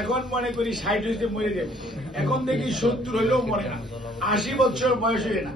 এখন মনে করি 60 হইতে মরে যাবে, এখন দেখি 70 হইলেও মরে না, 80 বছর বয়স হয়ে না।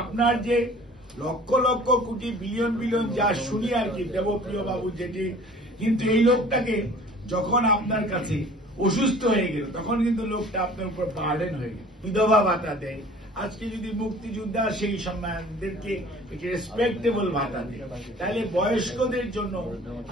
আপনার যে লক্ষ লক্ষ কোটি বিলিয়ন বিলিয়ন যা শুনি আর কি দেবপ্রিয় বাবু যেটি, কিন্তু এই লোকটাকে যখন আপনার কাছে অসুস্থ হয়ে গেল তখন কিন্তু লোকটা আপনার উপর বার্ডেন হয়ে গেল। বিধবা ভাতা দেয়, আজকে যদি মুক্তিযোদ্ধা সেই সম্মানদেরকে রেসপেক্টেবল ভাতা দেয়, তাহলে বয়স্কদের জন্য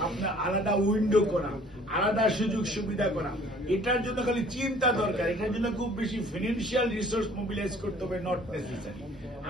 আপনার আলাদা উইন্ডো করা, আলাদা সুযোগ সুবিধা করা, এটার জন্য খালি চিন্তা দরকার। এটার জন্য খুব বেশি ফিনান্সিয়াল রিসোর্স মোবিলাইজ করতে হবে, নট নেসেসারি।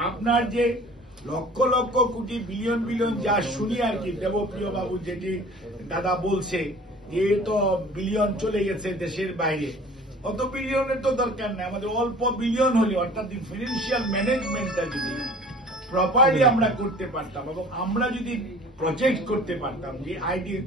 আপনার যে লক্ষ লক্ষ কোটি বিলিয়ন বিলিয়ন যা শুনি আর কি দেবপ্রিয় বাবু যেটি দাদা বলছে, এ তো বিলিয়ন চলে গেছে দেশের বাইরে, অত বিলিয়নের তো দরকার নেই। আমাদের অল্প বিলিয়ন হলে, অর্থাৎ ফিনান্সিয়াল ম্যানেজমেন্টটা যদি প্রপারলি আমরা করতে পারতাম এবং আমরা যদি প্রজেক্ট করতে পারতাম, যে আইডিয়া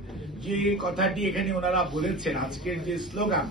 যে কথাটি এখানে ওনারা বলেছেন, আজকের যে স্লোগান,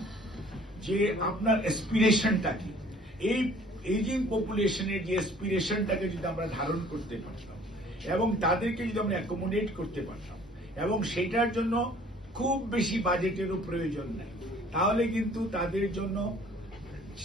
যে আপনার এসপিরেশনটা কি, এই এজিং পপুলেশনের যে এসপিরেশনটাকে যদি আমরা ধারণ করতে পারতাম এবং তাদেরকে যদি আমরা অ্যাকোমোডেট করতে পারতাম এবং সেইটার জন্য খুব বেশি বাজেটেরও প্রয়োজন নেই, তাহলে কিন্তু তাদের জন্য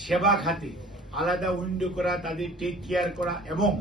সেবা খাতে আলাদা উইন্ডো করা, তাদের টেক কেয়ার করা এবং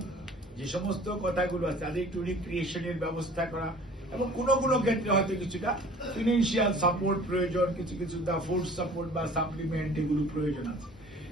যে সমস্ত কথাগুলো আছে তাদের একটু রিক্রিয়েশনের ব্যবস্থা করা এবং কোনো কোনো ক্ষেত্রে হয়তো কিছুটা ফিনান্সিয়াল সাপোর্ট প্রয়োজন, কিছু কিছু ফুড সাপোর্ট বা সাপ্লিমেন্ট এগুলো প্রয়োজন আছে।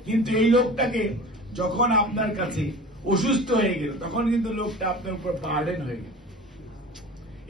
কিন্তু এই লোকটাকে যখন আপনার কাছে অসুস্থ হয়ে গেল তখন কিন্তু লোকটা আপনার উপর বার্ডেন হয়ে গেল।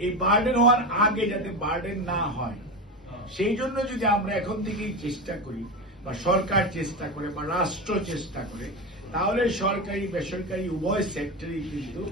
এই বার্ডেন হওয়ার আগে যাতে বার্ডেন না হয় সেই জন্য যদি আমরা এখন থেকেই চেষ্টা করি বা সরকার চেষ্টা করে বা রাষ্ট্র চেষ্টা করে, তাহলে সরকারি বেসরকারি উভয় সেক্টরে কিন্তু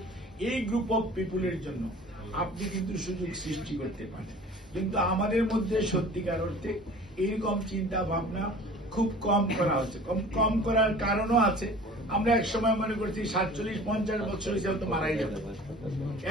এই গ্রুপ অফ পিপুলের জন্য আপনি কিন্তু সুযোগ সৃষ্টি করতে পারেন। কিন্তু আমাদের মধ্যে সত্যিকার অর্থে এইরকম চিন্তা ভাবনা খুব কম করা হচ্ছে। কম করার কারণও আছে। আমরা এক সময় মনে করছি 47-50 বছর হিসাবে তো মারাই যাবে,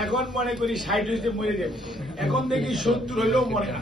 এখন মনে করি 60 হইতে মরে যাবে, এখন দেখি 70 হইলেও মরে না,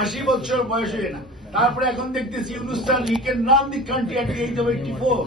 80 বছর বয়স হয়ে না। তারপরে এখন দেখতেছি ইউনুস্টান he can run the country at the age of 84।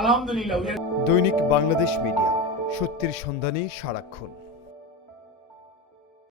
আলহামদুলিল্লাহ। দৈনিক বাংলাদেশ মিডিয়া, সত্যের সন্ধানে সারাক্ষণ।